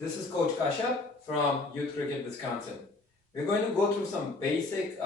This is Coach Kashyap from Youth Cricket Wisconsin. We're going to go through some basic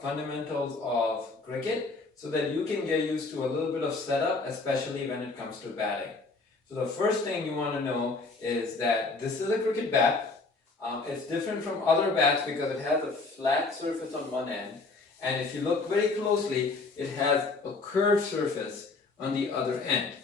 fundamentals of cricket so that you can get used to a little bit of setup, especially when it comes to batting. So the first thing you want to know is that this is a cricket bat. It's different from other bats because it has a flat surface on one end, and if you look very closely, it has a curved surface on the other end.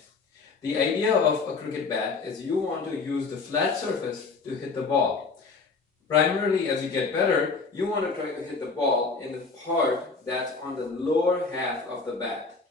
The idea of a cricket bat is you want to use the flat surface to hit the ball. Primarily, as you get better, you want to try to hit the ball in the part that's on the lower half of the bat.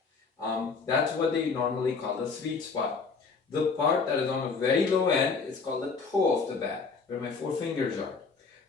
That's what they normally call the sweet spot. The part that is on the very low end is called the toe of the bat, where my four fingers are.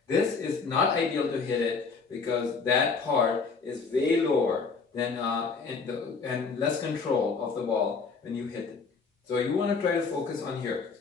This is not ideal to hit it because that part is way lower than and less control of the ball when you hit it. So you want to try to focus on here.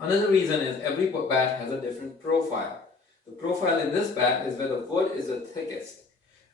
Another reason is every bat has a different profile. The profile in this bat is where the wood is the thickest.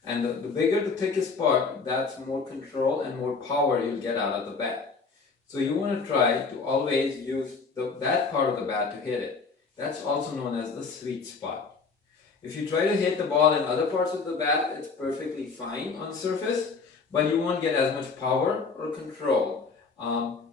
And the bigger the thickest part, that's more control and more power you'll get out of the bat. So you want to try to always use that part of the bat to hit it. That's also known as the sweet spot. If you try to hit the ball in other parts of the bat, it's perfectly fine on surface, but you won't get as much power or control.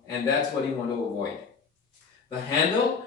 And that's what you want to avoid. The handle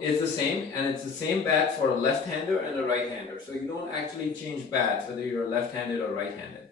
is the same, and it's the same bat for a left-hander and a right-hander. So you don't actually change bats whether you're left-handed or right-handed.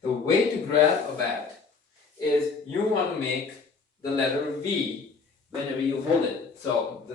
The way to grab a bat is you want to make the letter V whenever you hold it. So the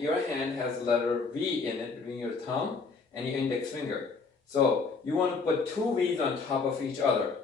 your hand has the letter V in it between your thumb and your index finger. So you want to put two V's on top of each other.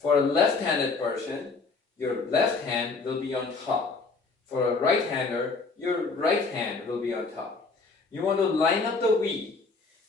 For a left-handed person, your left hand will be on top. For a right-hander, your right hand will be on top. You want to line up the V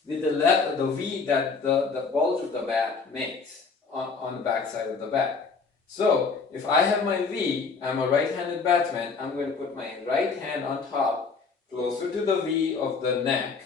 with the V that the bulge of the bat makes on the back side of the bat. So if I have my V, I'm a right-handed batsman, I'm going to put my right hand on top, closer to the V of the neck,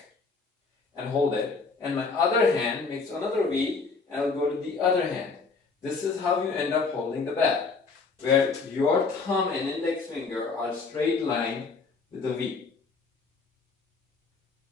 and hold it. And my other hand makes another V, and I'll go to the other hand. This is how you end up holding the bat, where your thumb and index finger are straight line with the V.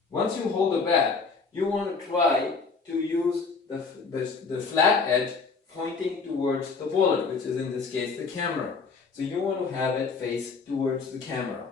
Once you hold the bat, you want to try to use the flat edge pointing towards the bowler, which is in this case the camera. So you want to have it face towards the camera,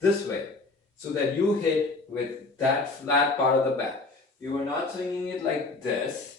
this way, so that you hit with that flat part of the bat. You are not swinging it like this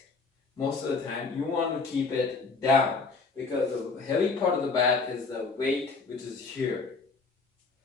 most of the time. You want to keep it down, because the heavy part of the bat is the weight which is here.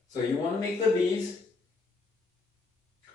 So you want to make the V's,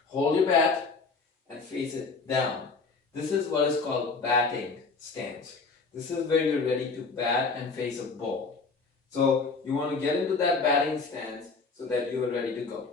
hold your bat, and face it down. This is what is called batting stance. This is where you're ready to bat and face a ball. So you want to get into that batting stance so that you are ready to go.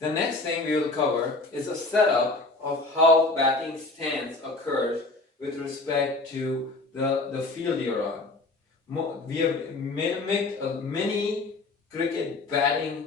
The next thing we will cover is a setup of how batting stance occurs with respect to the field you're on. We have mimicked a mini cricket batting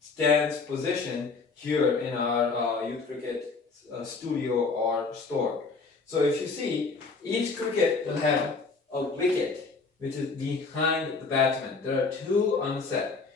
stance position here in our youth cricket studio or store. So if you see, each cricket will have a wicket which is behind the batsman. There are two on set.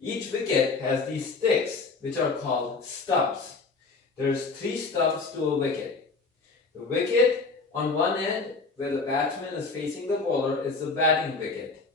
Each wicket has these sticks which are called stumps. There's 3 stumps to a wicket. The wicket on one end where the batsman is facing the bowler is the batting wicket,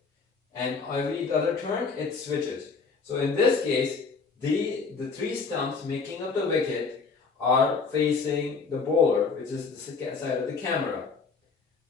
and every other turn it switches. So in this case, the 3 stumps making up the wicket are facing the bowler, which is the side of the camera.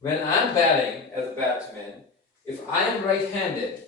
When I'm batting as a batsman, if I am right-handed,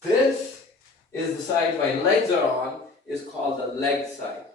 this is the side my legs are on, is called the leg side.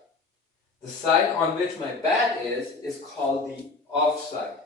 The side on which my bat is called the offside.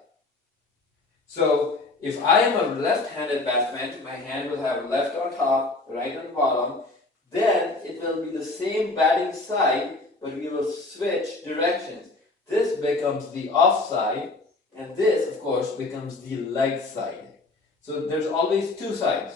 So if I am a left-handed batsman, my hand will have left on top, right on bottom. Then it will be the same batting side, but we will switch directions. This becomes the offside, and this, of course, becomes the leg side. So there's always 2 sides.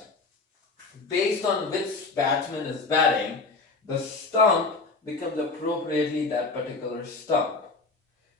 Based on which batsman is batting, the stump becomes appropriately that particular stump.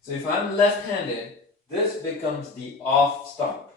So if I'm left-handed, this becomes the off stump.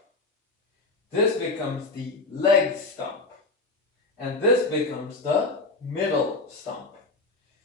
This becomes the leg stump. And this becomes the middle stump.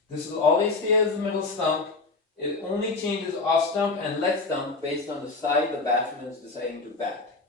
This will always stay as the middle stump. It only changes off stump and leg stump based on the side the batsman is deciding to bat.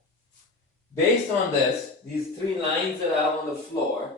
Based on this, these three lines that I have on the floor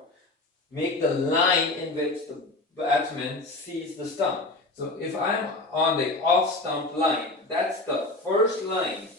make the line in which the batsman sees the stump. So if I'm on the off stump line, that's the first line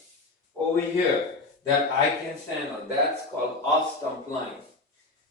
over here that I can stand on. That's called off stump line.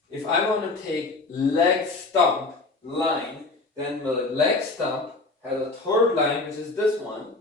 If I want to take leg stump line, then the leg stump has a third line, which is this one,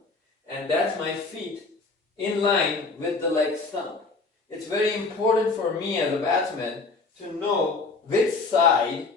and that's my feet in line with the leg stump. It's very important for me as a batsman to know which side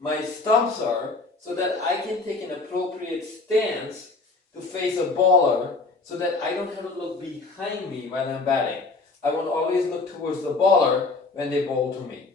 my stumps are so that I can take an appropriate stance to face a bowler so that I don't have to look behind me while I'm batting. I will always look towards the bowler when they bowl to me.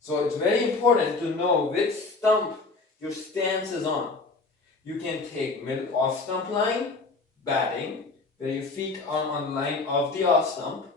So it's very important to know which stump your stance is on. You can take middle off stump line, batting, where your feet are on the line of the off stump.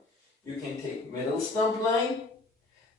You can take middle stump line.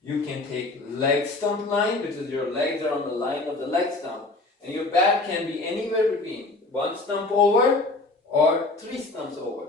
You can take leg stump line, which is your legs are on the line of the leg stump. And your bat can be anywhere between one stump over or three stumps over.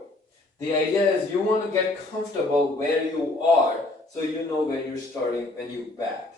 The idea is you want to get comfortable where you are so you know where you're starting when you bat.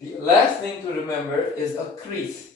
The last thing to remember is a crease.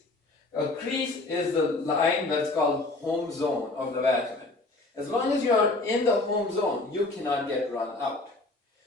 A crease is the line that's called home zone of the batsman. As long as you're in the home zone, you cannot get run out.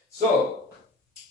So,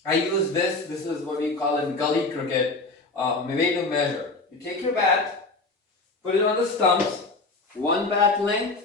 I use this is what we call in gully cricket, way to measure. You take your bat, put it on the stumps, one bat length,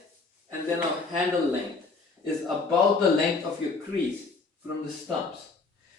and then a handle length is about the length of your crease from the stumps.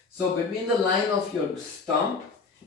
So between the line of your stump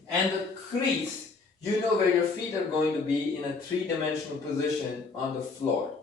and the crease, you know where your feet are going to be in a three-dimensional position on the floor.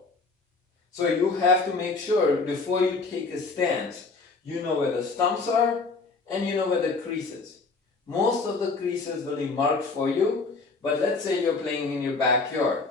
So you have to make sure before you take a stance, you know where the stumps are and you know where the crease is. Most of the creases will be marked for you, but let's say you're playing in your backyard.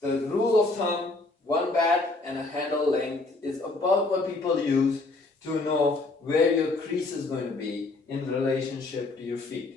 The rule of thumb, one bat and a handle length is about what people use to know where your crease is going to be in relationship to your feet.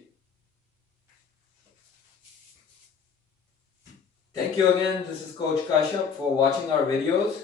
Thank you again. This is Coach Kashyap for watching our videos.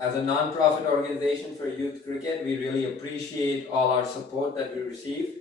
As a non-profit organization for youth cricket, we really appreciate all our support that we receive.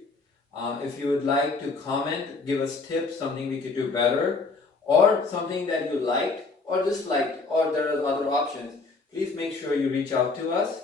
If you would like to comment, give us tips, something we could do better, or something that you liked or disliked, or there are other options, please make sure you reach out to us.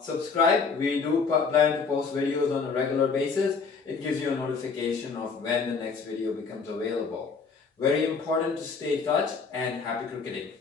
Subscribe. We do plan to post videos on a regular basis. It gives you a notification of when the next video becomes available. Very important to stay in touch, and happy cricketing.